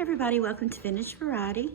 Hey everybody, welcome to Vintage Variety.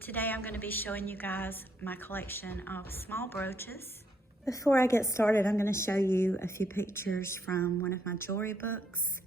Today I'm going to be showing you guys my collection of small brooches. Before I get started, I'm going to show you a few pictures from one of my jewelry books.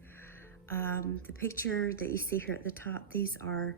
The picture that you see here at the top, these are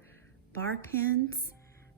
bar pens.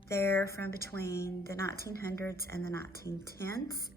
They're from between the 1900s and the 1910s.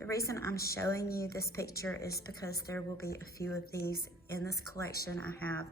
The reason I'm showing you this picture is because there will be a few of these in this collection I have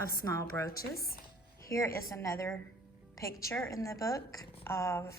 of small brooches. Here is another picture in the book of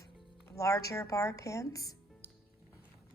larger bar pens.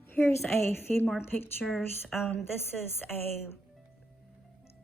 Here's a few more pictures. This is a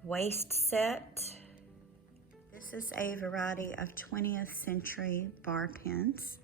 waist set. This is a variety of 20th century bar pens.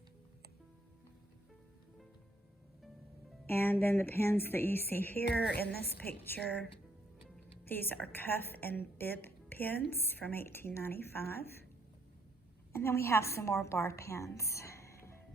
And then the pens that you see here in this picture, these are cuff and bib pens from 1895. And then we have some more bar pens.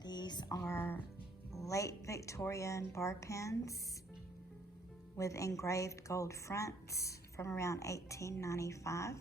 These are late Victorian bar pens with engraved gold fronts from around 1895.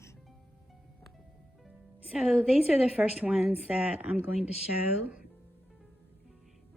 So these are the first ones that I'm going to show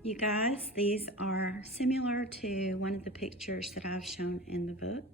you guys. These are similar to one of the pictures that I've shown in the book.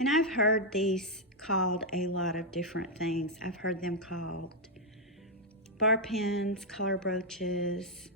And I've heard these called a lot of different things. I've heard them called bar pens, color brooches.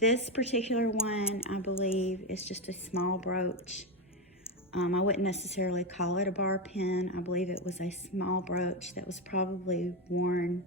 This particular one, I believe, is just a small brooch. I wouldn't necessarily call it a bar pen. I believe it was a small brooch that was probably worn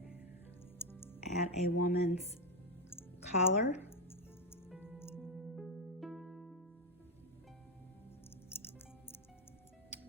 at a woman's collar.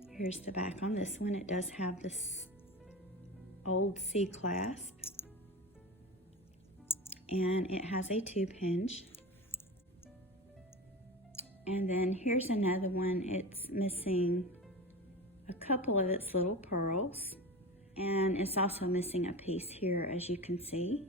Here's the back on this one. It does have this old C clasp, and it has a tube hinge. And then here's another one. It's missing a couple of its little pearls, and it's also missing a piece here, as you can see.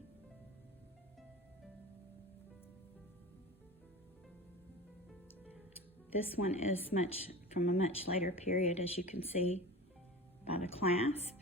This one is from a much later period, as you can see by the clasp.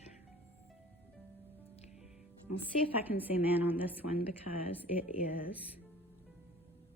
I'll see if I can zoom in on this one because it is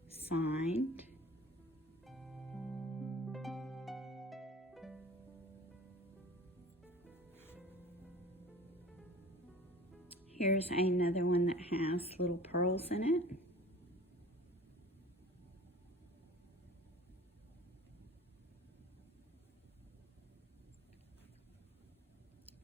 signed. Here's another one that has little pearls in it.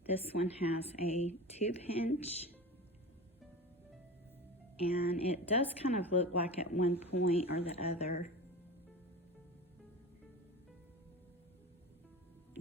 This one has a tube hinge, and it does kind of look like at one point or the other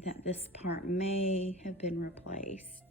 that this part may have been replaced.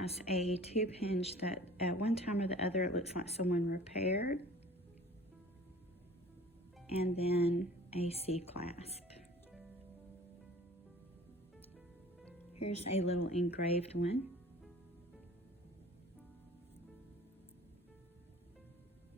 Has a tube hinge that at one time or the other it looks like someone repaired, and then a C clasp. Here's a little engraved one.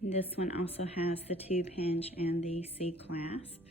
This one also has the tube hinge and the C clasp.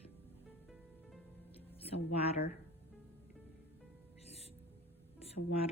It's a wider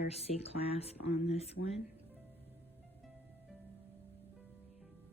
C clasp on this one.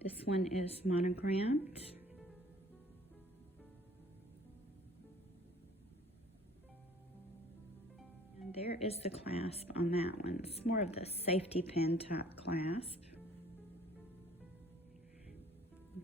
This one is monogrammed. And there is the clasp on that one. It's more of the safety pin type clasp.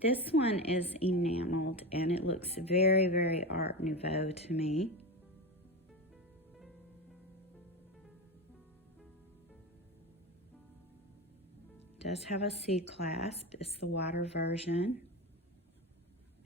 This one is enameled, and it looks very, very Art Nouveau to me. Does have a C clasp. It's the wider version,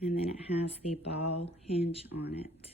and then it has the ball hinge on it.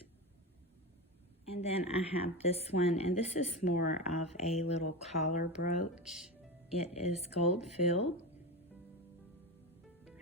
And then I have this one, and this is more of a little collar brooch. It is gold filled,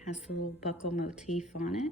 has the little buckle motif on it.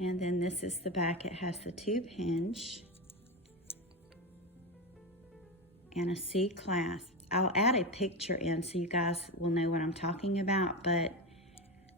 And then this is the back. It has the tube hinge and a C clasp. I'll add a picture in so you guys will know what I'm talking about, but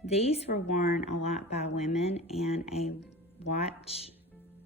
these were worn a lot by women, and a watch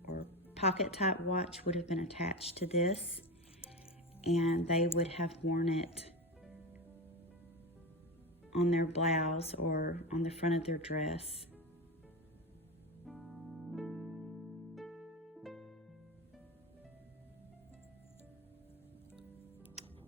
or pocket type watch would have been attached to this, and they would have worn it on their blouse or on the front of their dress.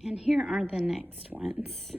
And here are the next ones.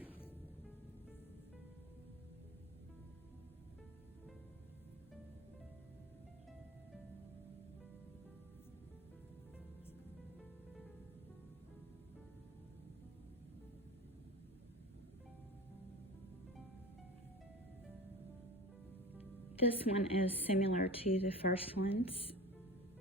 This one is similar to the first ones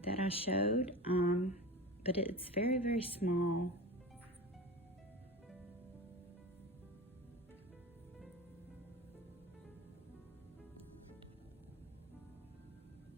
that I showed, but it's very, very small.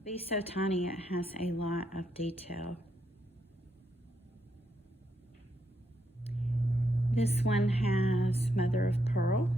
Be so tiny, it has a lot of detail. This one has mother of pearl.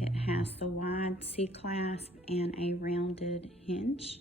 It has the wide C clasp and a rounded hinge.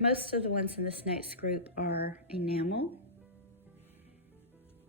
Most of the ones in this next group are enamel.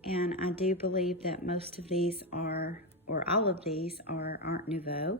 And I do believe that most of these are, or all of these are Art Nouveau.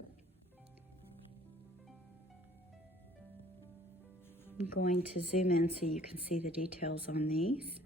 I'm going to zoom in so you can see the details on these.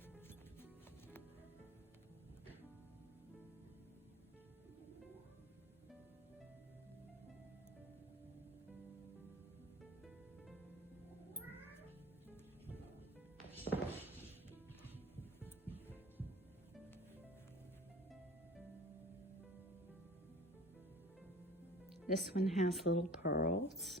This one has little pearls.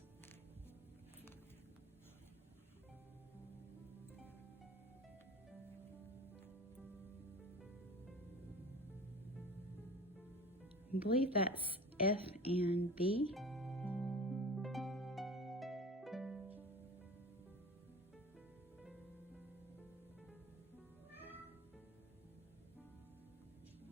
I believe that's F and B.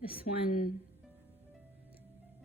This one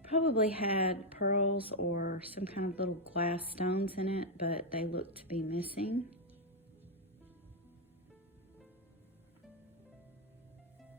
probably had pearls or some kind of little glass stones in it, but they look to be missing.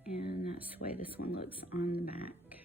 And that's the way this one looks on the back.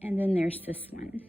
And then there's this one.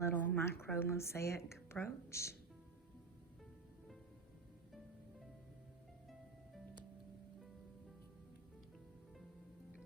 Little micro mosaic brooch.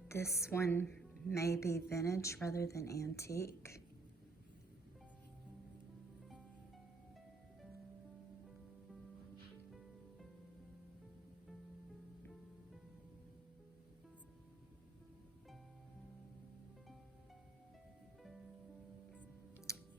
This one may be vintage rather than antique.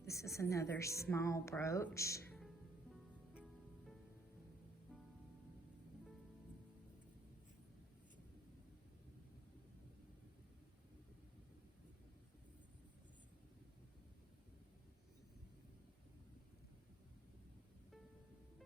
This is another small brooch.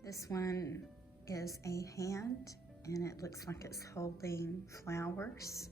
This one is a hand, and it looks like it's holding flowers.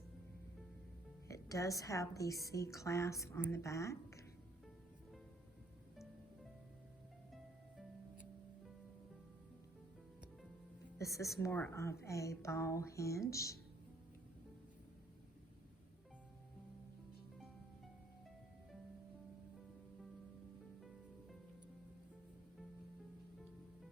does have the C clasp on the back. This is more of a ball hinge.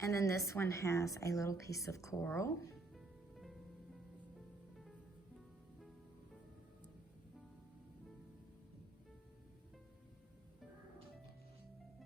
And then this one has a little piece of coral.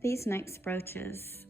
These next brooches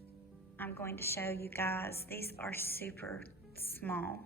I'm going to show you guys, these are super small.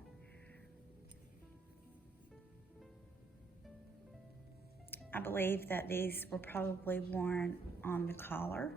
I believe that these were probably worn on the collar.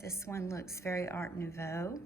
This one looks very Art Nouveau.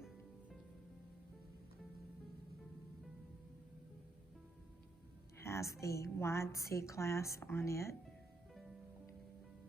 Has the wide C clasp on it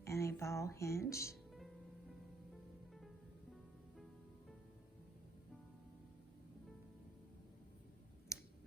and a ball hinge.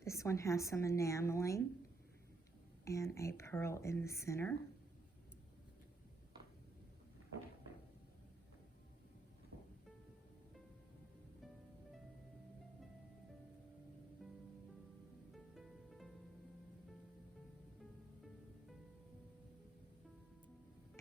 This one has some enameling and a pearl in the center.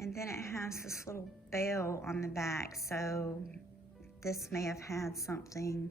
And then it has this little bell on the back, so this may have had something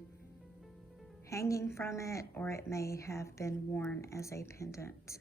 hanging from it, or it may have been worn as a pendant.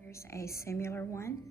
Here's a similar one.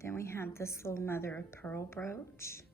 Then we have this little mother of pearl brooch.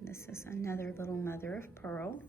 This is another little mother of pearl.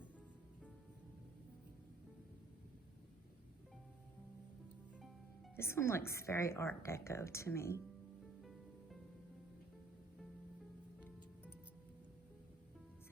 This one looks very Art Deco to me.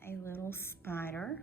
A little spider.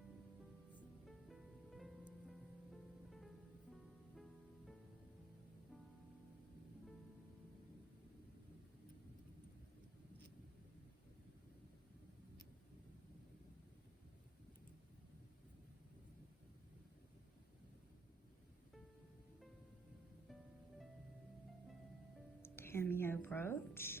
Cameo brooch.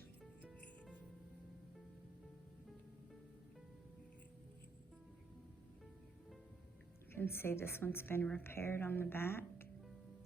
You can see this one's been repaired on the back.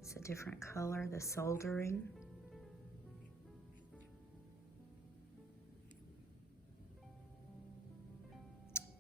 It's a different color, the soldering.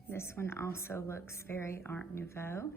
This one also looks very Art Nouveau.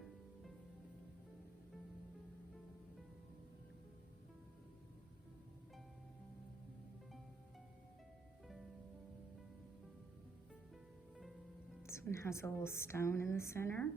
This one has a little stone in the center.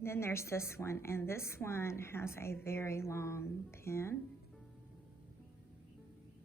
Then there's this one, and this one has a very long pin.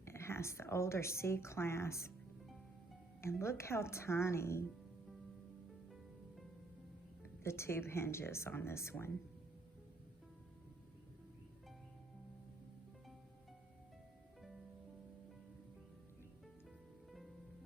It has the older C clasp, and look how tiny the tube hinges on this one.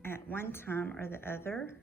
At one time or the other,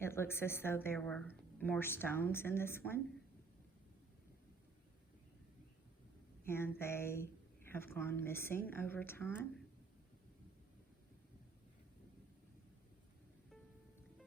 it looks as though there were more stones in this one, and they have gone missing over time.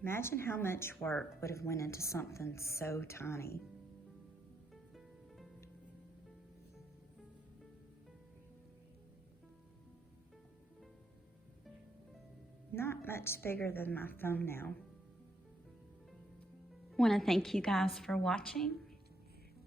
Imagine how much work would have went into something so tiny. not much bigger than my thumbnail. I want to thank you guys for watching.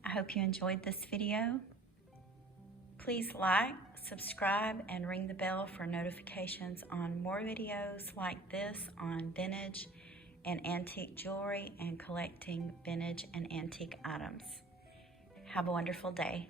I hope you enjoyed this video. Please like, subscribe, and ring the bell for notifications on more videos like this on vintage and antique jewelry and collecting vintage and antique items. Have a wonderful day.